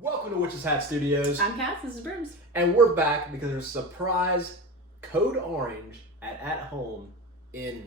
Welcome to Witch's Hat Studios. I'm Cass, this is Brims. And we're back because there's a surprise Code Orange at Home in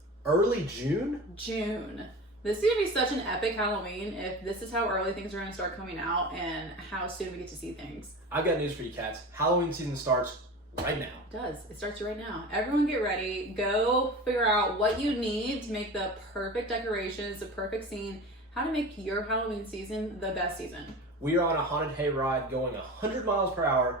early June? June. This is going to be such an epic Halloween if this is how early things are going to start coming out and how soon we get to see things. I've got news for you, cats. Halloween season starts right now. It does. It starts right now. Everyone get ready. Go figure out what you need to make the perfect decorations, the perfect scene, how to make your Halloween season the best season. We are on a haunted hayride going 100 miles per hour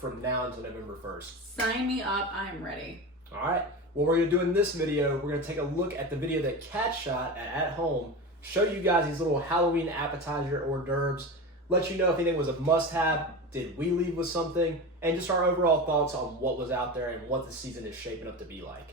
from now until November 1st. Sign me up. I'm ready. All right. What we're going to do in this video, we're going to take a look at the video that Cat shot at Home, show you guys these little Halloween appetizer hors d'oeuvres, let you know if anything was a must-have, did we leave with something, and just our overall thoughts on what was out there and what the season is shaping up to be like.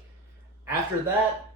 After that,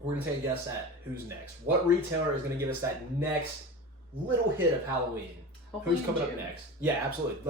we're going to take a guess at who's next. What retailer is going to give us that next little hit of Halloween? Hopefully Who's coming up next? Yeah, absolutely.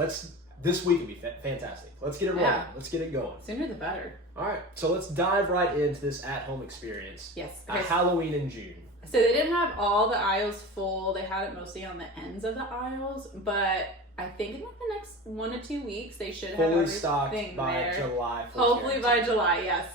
This week will be fantastic. Let's get it rolling. Yeah. Let's get it going. Sooner the better. All right, so let's dive right into this at-home experience. Yes. A Halloween in June. So they didn't have all the aisles full. They had it mostly on the ends of the aisles, but I think in like the next 1 to 2 weeks they should have Fully everything stocked by there. July. Hopefully by July, yes.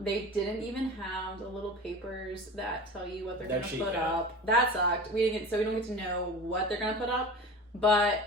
They didn't even have the little papers that tell you what they're gonna put up. That sucked. We don't get to know what they're gonna put up, but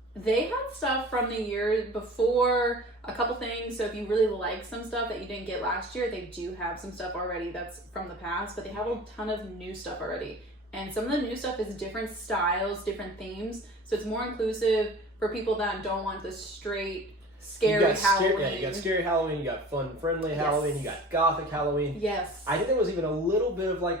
they had stuff from the year before, a couple things. So if you really like some stuff that you didn't get last year, they do have some stuff already that's from the past, but they have a ton of new stuff already. And some of the new stuff is different styles, different themes. So it's more inclusive for people that don't want the straight scary Halloween. You got scary Halloween, you got fun-friendly Halloween, you got gothic Halloween. Yes. I think there was even a little bit of like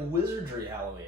wizardry Halloween.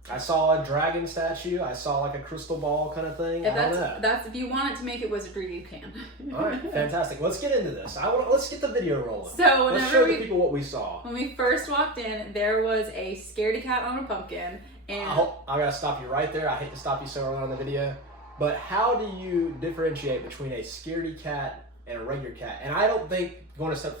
I saw a dragon statue. I saw like a crystal ball kind of thing. That's if you want it to make it wizardry, you can. All right, fantastic. Let's get into this. Let's get the video rolling. So let's show the people what we saw. When we first walked in, there was a scaredy cat on a pumpkin, and I gotta stop you right there. I hate to stop you so early on the video, but how do you differentiate between a scaredy cat and a regular cat? And I don't think, going a step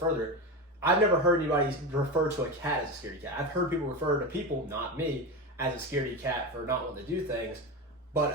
further, I've never heard anybody refer to a cat as a scaredy cat. I've heard people refer to people, not me, as a scaredy cat for not wanting to do things, but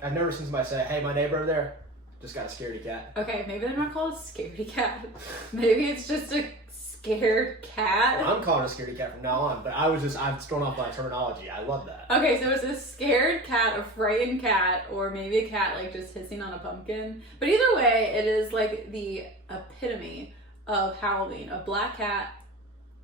I've never seen somebody say, "Hey, my neighbor over there just got a scaredy cat." Okay, maybe they're not called a scaredy cat. Maybe it's just a scared cat. I'm calling it a scaredy cat from now on, but I'm thrown off by terminology. I love that. Okay, so it's a scared cat, a frightened cat, or maybe a cat like just hissing on a pumpkin. But either way, it is like the epitome of Halloween: a black cat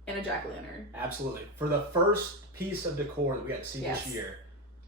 and a jack-o'-lantern. Absolutely. For the first piece of decor that we got to see this year,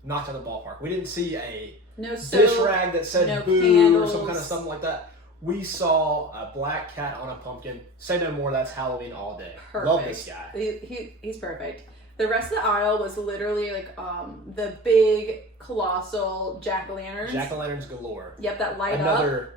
knocked out of the ballpark. We didn't see a dish rag that said boo candles, or some kind of something like that. We saw a black cat on a pumpkin. Say no more, that's Halloween all day. Perfect. Love this guy. He's perfect. The rest of the aisle was literally like the big, colossal jack-o'-lanterns. Jack-o'-lanterns galore. Yep, that light up.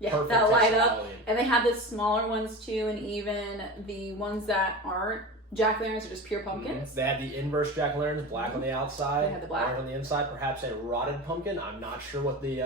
Yeah, that light up. And they had the smaller ones too, and even the ones that aren't jack-o'-lanterns are just pure pumpkins. They had the inverse jack-o'-lanterns, black on the outside, they had the black orange on the inside, perhaps a rotted pumpkin. I'm not sure what the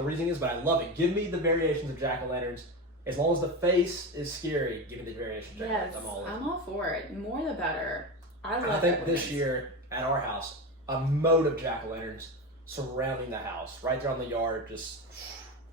reasoning is, but I love it. Give me the variations of jack-o'-lanterns. As long as the face is scary, give me the variations of jack-o'-lanterns. Yes, I'm all for it. More the better. I think this year at our house, a moat of jack-o'-lanterns surrounding the house, right there on the yard, just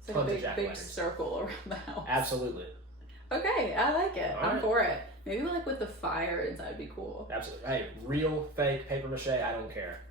it's like a big circle around the house. Absolutely. Okay, I like it. All I'm right. for it. Maybe like with the fire inside would be cool. Absolutely. Hey, real, fake, paper mache, I don't care.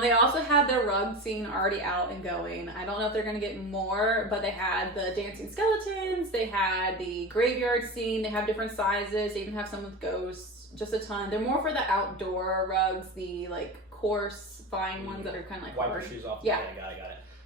They also had their rug scene already out and going. I don't know if they're going to get more, but they had the dancing skeletons. They had the graveyard scene. They have different sizes. They even have some with ghosts. Just a ton. They're more for the outdoor rugs, the like coarse, fine ones that are kind of like wipe hard. your shoes off. Yeah. Got it.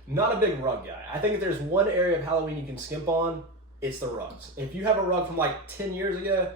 Not a big rug guy. I think if there's one area of Halloween you can skimp on, it's the rugs. If you have a rug from like 10 years ago,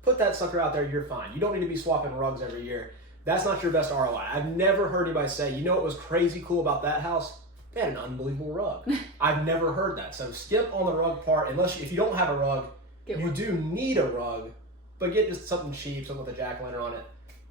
put that sucker out there, you're fine. You don't need to be swapping rugs every year. That's not your best ROI. I've never heard anybody say, you know what was crazy cool about that house? They had an unbelievable rug. I've never heard that. So skip on the rug part, if you don't have a rug, you do need a rug, but get just something cheap, something with a jack-o'-lantern on it.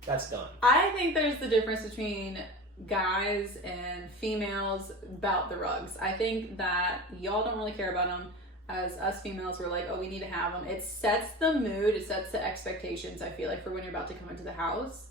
That's done. I think there's the difference between guys and females about the rugs. I think that y'all don't really care about them. As us females, we're like, oh, we need to have them. It sets the mood. It sets the expectations, I feel like, for when you're about to come into the house.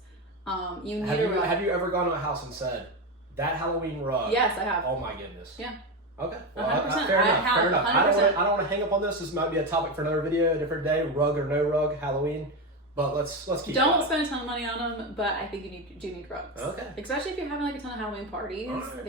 You need a rug. Have you ever gone to a house and said, That Halloween rug. Yes, I have. Oh my goodness. Yeah. Okay. 100%. Fair enough. Fair enough. 100%. I don't want to hang up on this. This might be a topic for another video, a different day. Rug or no rug, Halloween. But let's keep. Don't going. spend a ton of money on them, but I think you do need rugs. Okay. Especially if you're having like a ton of Halloween parties. Right,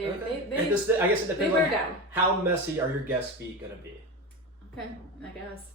They I guess it they depends wear on down. how messy are your guest feet gonna be. Okay, I guess.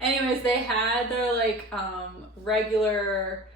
Anyways, they had their like regular,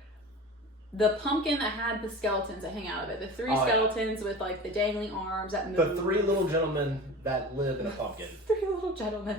the pumpkin that had the skeletons that hang out of it. The three skeletons with like the dangling arms that move. The three little gentlemen that live in a pumpkin. Three little gentlemen.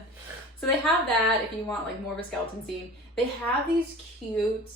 So they have that if you want like more of a skeleton scene. They have these cute,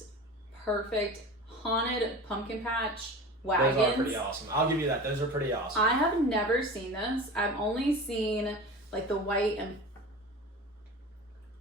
perfect haunted pumpkin patch wagons. Those are pretty awesome. I'll give you that. Those are pretty awesome. I have never seen this. I've only seen like the white and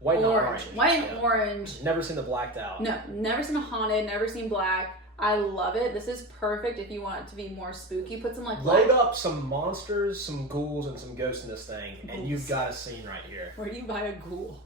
orange. White and orange. Never seen the blacked out. No, never seen a haunted, never seen black. I love it. This is perfect if you want it to be more spooky. Put some like load up some monsters, some ghouls, and some ghosts in this thing, and you've got a scene right here. Where do you buy a ghoul?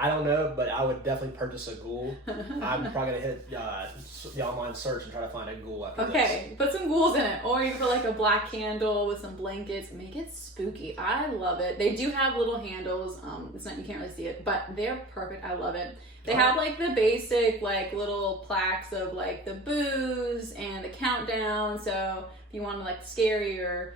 I don't know, but I would definitely purchase a ghoul. I'm probably gonna hit the online search and try to find a ghoul after this. Okay, put some ghouls in it, or you can put like a black candle with some blankets. Make it spooky. I love it. They do have little handles. It's not, you can't really see it, but they're perfect. I love it. They have like the basic like little plaques of like the booze and the countdown. So if you want to like scary or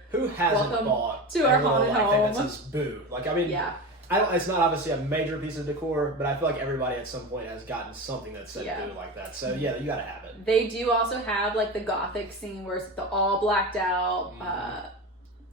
who hasn't bought to our haunted home thing that says boo? Like I mean, yeah. It's not obviously a major piece of decor, but I feel like everybody at some point has gotten something that said boo like that. So yeah, you gotta have it. They do also have like the gothic scene where it's the all blacked out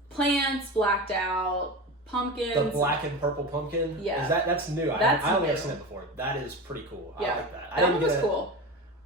plants, blacked out pumpkins. The black and purple pumpkin. Yeah, that's new. I only have seen it before. That is pretty cool. Yeah. I like that. That one was cool.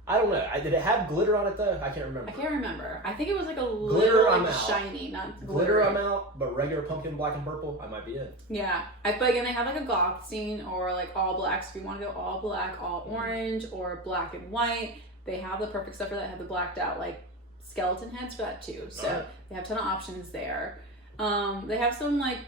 I don't know. Did it have glitter on it though? I can't remember. I can't remember. I think it was like a glitter. little I'm like out. shiny, not glitter. glittery. I'm out, but regular pumpkin, black and purple, I might be in. Yeah, I feel like, and they have like a goth scene or like all blacks. If you want to go all black, all orange, or black and white, they have the perfect stuff for that. They have the blacked out like skeleton heads for that too. So they have a ton of options there. They have some like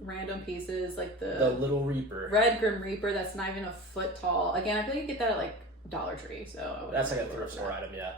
random pieces like the Little Reaper, red Grim Reaper that's not even a foot tall. Again, I feel like you get that at like Dollar Tree. So that's like a thrift store item. Yeah.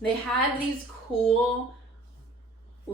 They had these cool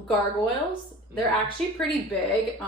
gargoyles. They're actually pretty big.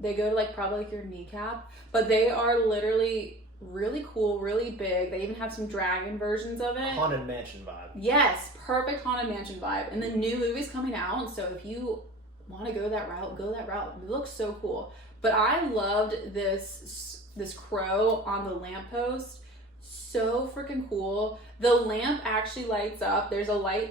They go to like probably like your kneecap, but they are literally really cool, really big. They even have some dragon versions of it. Haunted Mansion vibe. Yes, perfect Haunted Mansion vibe. And the new movie's coming out, so if you want to go that route, go that route. It looks so cool. But I loved this crow on the lamppost. So freaking cool. The lamp actually lights up. There's a light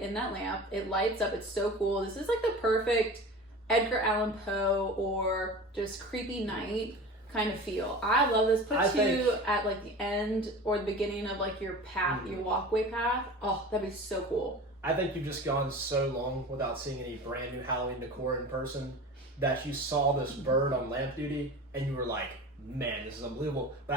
in that lamp. It lights up. It's so cool. This is like the perfect Edgar Allan Poe or just creepy night kind of feel. I love this. Put you at like the end or the beginning of like your path, your walkway path. Oh, that'd be so cool. I think you've just gone so long without seeing any brand new Halloween decor in person that you saw this bird on lamp duty and you were like, man, this is unbelievable. But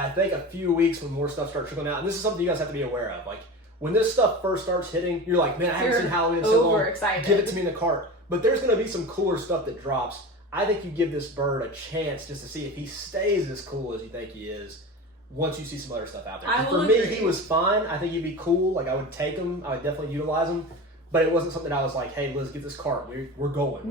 I think a few weeks when more stuff starts trickling out, and this is something you guys have to be aware of, like when this stuff first starts hitting, you're like, man, I haven't seen Halloween in so long. Excited. Give it to me in the cart. But there's going to be some cooler stuff that drops. I think you give this bird a chance just to see if he stays as cool as you think he is once you see some other stuff out there. For me, he was fine. I think he'd be cool. Like I would take him. I would definitely utilize him. But it wasn't something I was like, hey, Liz, get this cart. We're going.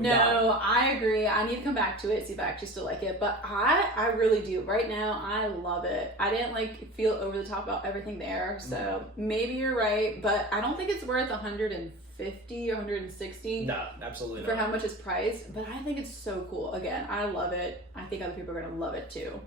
No, I agree. I need to come back to it, see if I actually still like it. But I really do. Right now, I love it. I didn't like feel over the top about everything there. So maybe you're right. But I don't think it's worth $150 or $160. No, absolutely not. For how much it's priced. But I think it's so cool. Again, I love it. I think other people are going to love it too.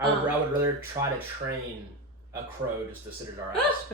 I would rather try to train a crow just to sit at our house.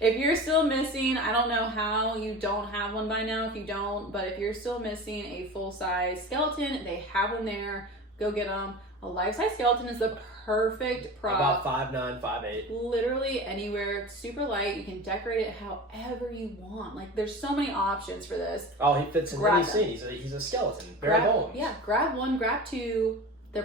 If you're still missing, I don't know how you don't have one by now if you don't, but if you're still missing a full-size skeleton, they have them there. Go get them. A life-size skeleton is the perfect prop. About 5'9", 5'8". Literally anywhere. It's super light. You can decorate it however you want. Like, there's so many options for this. Oh, he fits in any scene. He's a skeleton. Bare bones. Yeah, grab one, grab two. They're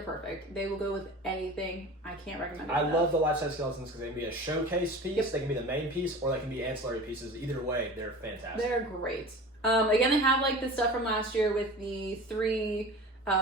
perfect. They will go with anything. I can't recommend it enough. I love the life-size skeletons because they can be a showcase piece, they can be the main piece, or they can be ancillary pieces. Either way, they're fantastic. They're great. Again, they have like the stuff from last year with the 3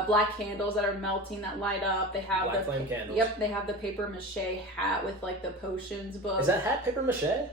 black candles that are melting that light up. They have black flame candles. Yep, they have the paper mache hat with like the potions book. Is that hat paper mache?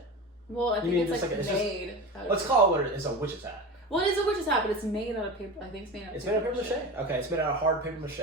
Well, I think it's like made. Let's call it what it is, a witch's hat. Well, it is a witch's hat, but it's made out of paper. I think it's made out of It's made out of paper mache. Okay, it's made out of hard paper mache.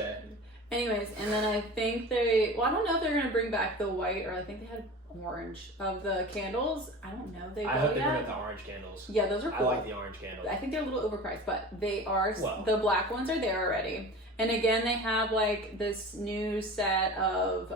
Anyways, and then I think I don't know if they're going to bring back the white, or I think they had orange of the candles. I don't know. I hope they bring back the orange candles. Yeah, those are cool. I like the orange candles. I think they're a little overpriced, but they are. Well, the black ones are there already. And again, they have like this new set of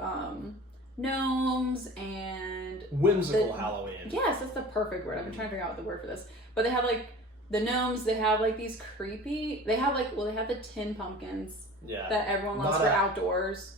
gnomes and whimsical Halloween. Yes, that's the perfect word. I've been trying to figure out the word for this. But they have like the gnomes. They have like these creepy. They have they have the tin pumpkins. Yeah. That everyone loves for outdoors.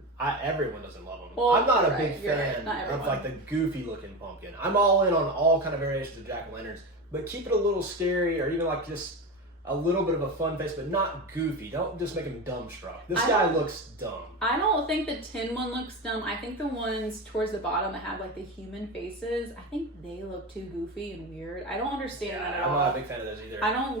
Everyone doesn't love them. Well, I'm not a big fan of like the goofy looking pumpkin. I'm all in on all kind of variations of jack-o'-lanterns, but keep it a little scary, or even like just a little bit of a fun face, but not goofy. Don't just make him dumbstruck. This guy looks dumb. I don't think the tin one looks dumb. I think the ones towards the bottom that have like the human faces, I think they look too goofy and weird. I don't understand that at all. I'm not a big fan of those either. I don't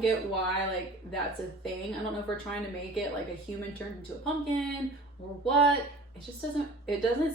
get why like that's a thing. I don't know if we're trying to make it like a human turned into a pumpkin or what. It just doesn't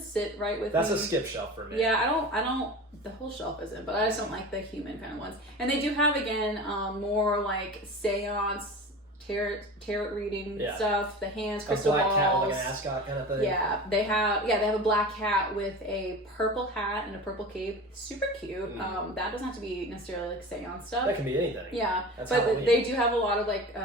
sit right with me. That's a skip shelf for me. Yeah, I don't, the whole shelf isn't, but I just don't like the human kind of ones. And they do have, again, more like seance, tarot reading stuff, the hands, crystal balls. A black cat with like an ascot kind of thing. Yeah, they have a black cat with a purple hat and a purple cape. Super cute. That doesn't have to be necessarily like seance stuff. That can be anything. Yeah, but they do have a lot of like,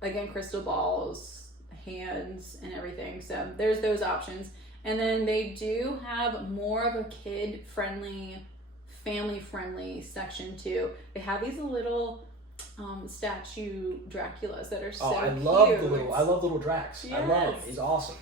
again, crystal balls, hands and everything, so there's those options. And then they do have more of a kid friendly, family friendly section too. They have these little statue Draculas that are so cute. I love little Drax. Yes. I love him. He's awesome.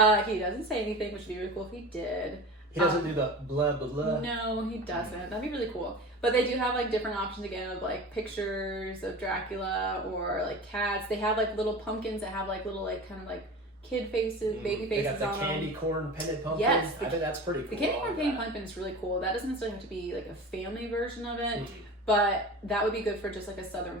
He doesn't say anything, which would be really cool if he did. He doesn't do the blah blah blah. No, he doesn't. That'd be really cool. But they do have like different options again of like pictures of Dracula or like cats. They have like little pumpkins that have like little like kind of like kid faces, baby faces on them. They got the candy corn painted pumpkin. Yes, I think that's pretty cool. The candy corn painted pumpkin is really cool. That doesn't necessarily have to be like a family version of it, but that would be good for just like a southern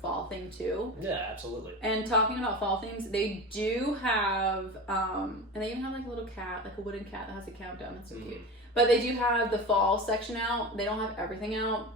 fall thing too. Yeah, absolutely. And talking about fall things, they do have, and they even have like a little cat, like a wooden cat that has a countdown. That's so cute. But they do have the fall section out. They don't have everything out.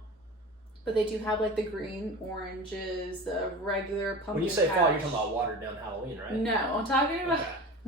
But they do have like the green, oranges, the regular pumpkin. When you say fall, you're talking about watered down Halloween, right? No, I'm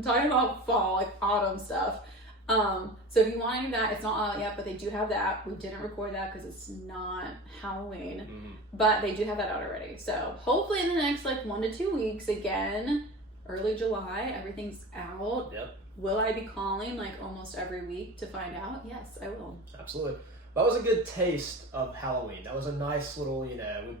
talking about fall, like autumn stuff. So if you want to do that, it's not out yet, but they do have that. We didn't record that because it's not Halloween, but they do have that out already. So hopefully in the next like 1 to 2 weeks, again, early July, everything's out. Yep. Will I be calling like almost every week to find out? Yes, I will. Absolutely. That was a good taste of Halloween. That was a nice little, we've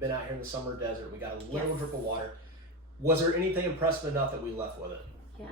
been out here in the summer desert. We got a little drip of water. Was there anything impressive enough that we left with it? Yes.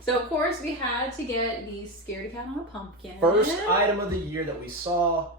So, of course, we had to get the Scaredy Cat on a Pumpkin. First item of the year that we saw,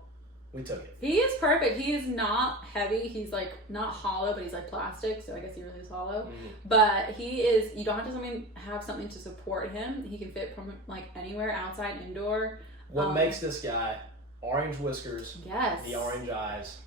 we took it. He is perfect. He is not heavy. He's, like, not hollow, but he's, like, plastic, so I guess he really is hollow. But he is, you don't have to have something to support him. He can fit from, like, anywhere, outside, indoor. What makes this guy... Orange whiskers. Yes. The orange eyes.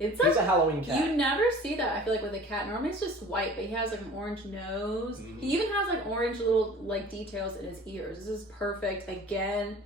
He's a Halloween cat. You never see that, I feel like, with a cat. Normally it's just white, but he has like an orange nose. He even has like orange little like details in his ears. This is perfect. Again,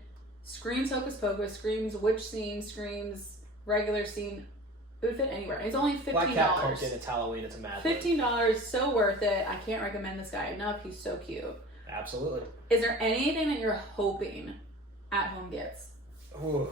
screams Hocus Pocus, screams witch scene, screams regular scene. It would fit anywhere. It's only $15. Black cat pumpkin, it's Halloween, it's a mad $15, so worth it. I can't recommend this guy enough. He's so cute. Absolutely. Is there anything that you're hoping At Home gets? Ooh.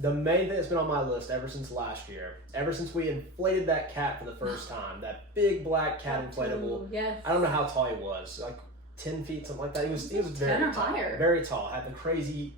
The main thing that's been on my list ever since last year, ever since we inflated that cat for the first time, that big black cat inflatable. Yes. I don't know how tall he was, like 10 feet, something like that. He was very 10 or tall, higher. Very tall. Had the crazy,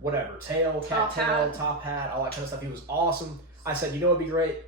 whatever, tail, top hat, all that kind of stuff. He was awesome. I said, what would be great?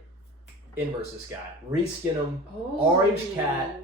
Inverse this guy. Reskin him. Orange cat.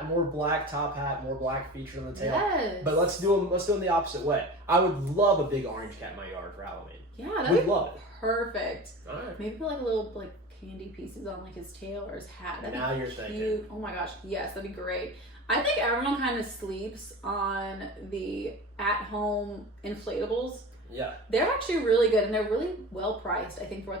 More black top hat, more black feature on the tail. Yes. But let's do them the opposite way. I would love a big orange cat in my yard for Halloween. Yeah, that'd be love it. Perfect. All right. Maybe put like a little like candy pieces on like his tail or his hat. That'd now be you're cute. thinking. Oh my gosh, yes, that'd be great. I think everyone kind of sleeps on the at-home inflatables. Yeah. They're actually really good and they're really well priced, I think, for what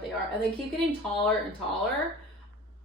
they are. And they keep getting taller and taller.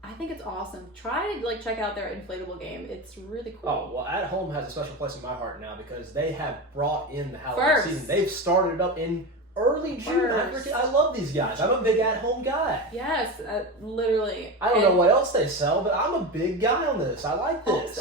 I think it's awesome. Try to check out their inflatable game. It's really cool. Oh, well, At Home has a special place in my heart now because they have brought in the Halloween season. They've started it up in Early June. I love these guys. I'm a big at-home guy. Yes, literally. I don't know what else they sell, but I'm a big guy on this. I like this.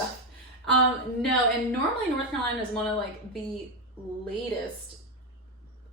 No, and normally North Carolina is one of like the latest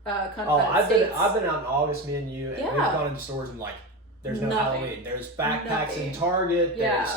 I've states. been out in August, me and you, and we've gone into stores and like there's no Halloween. There's backpacks in Target. There's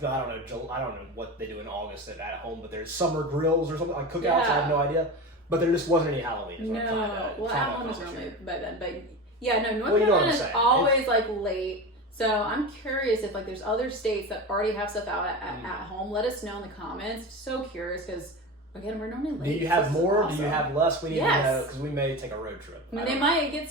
I don't know what they do in August at home, but there's summer grills or something like cookouts. I have no idea. But there just wasn't any Halloween. Well, at-home is normally by then. But yeah, no, North Carolina is always like late. So I'm curious if like there's other states that already have stuff out at home. Let us know in the comments. So curious because again, we're normally late. Do you have more? Awesome. Do you have less? We need to know because we may take a road trip. I mean, they might get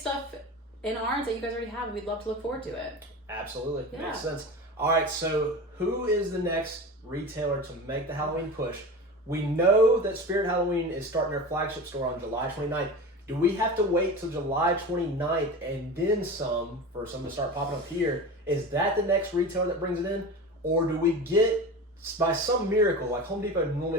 stuff in ours that you guys already have, and we'd love to look forward to it. Absolutely. Makes sense. All right, so who is the next retailer to make the Halloween push? We know that Spirit Halloween is starting their flagship store on July 29th. Do we have to wait till July 29th and then some for some to start popping up here? Is that the next retailer that brings it in? Or do we get, by some miracle, like Home Depot normally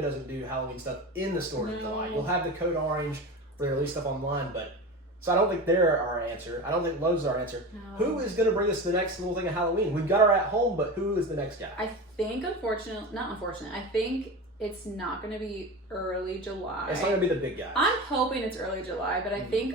doesn't do Halloween stuff in the stores in July. You'll have the Code Orange where they release stuff online, but so I don't think they're our answer. I don't think Lowe's is our answer. No. Who is going to bring us the next little thing of Halloween? We've got our at home, but who is the next guy? I think, I think it's not going to be early July. It's not going to be the big guy. I'm hoping it's early July, but I think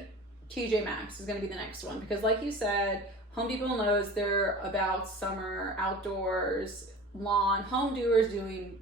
TJ Maxx is going to be the next one because, like you said, Home Depot and Lowe's, they're about summer, outdoors, lawn, home doers doing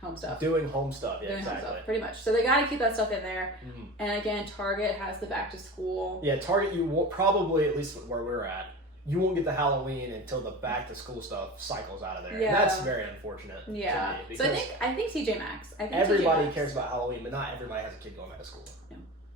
home stuff. Doing home stuff, yeah, doing exactly. Home stuff, pretty much. So they got to keep that stuff in there. And again, Target has the back to school. Yeah, Target, you will probably, at least where we're at, you won't get the Halloween until the back to school stuff cycles out of there. Yeah. And that's very unfortunate. Yeah. To me so I think TJ Maxx. Everybody cares about Halloween, but not everybody has a kid going back to school.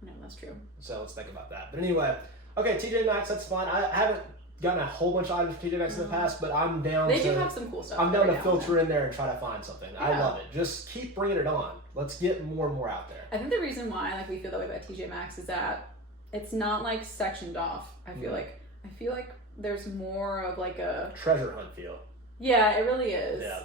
No, that's true. So let's think about that. But anyway, okay, TJ Maxx, that's fine. I haven't gotten a whole bunch of items from TJ Maxx in the past, but I'm down They do have some cool stuff. I'm down to filter in there and try to find something. Yeah. I love it. Just keep bringing it on. Let's get more and more out there. I think the reason why we feel that way about TJ Maxx is that it's not like sectioned off. I feel like there's more of like a treasure hunt feel. Yeah, it really is. Yeah.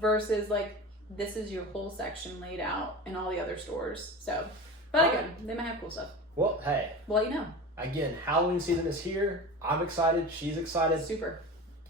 Versus like this is your whole section laid out in all the other stores. So, but again, they might have cool stuff. Well, hey. Well, you know. Again, Halloween season is here. I'm excited. She's excited. Super.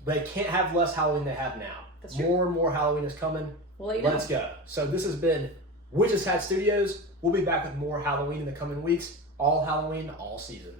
They can't have less Halloween than they have now. That's true. More and more Halloween is coming. Well, let's go. So this has been Witch's Hat Studios. We'll be back with more Halloween in the coming weeks. All Halloween, all season.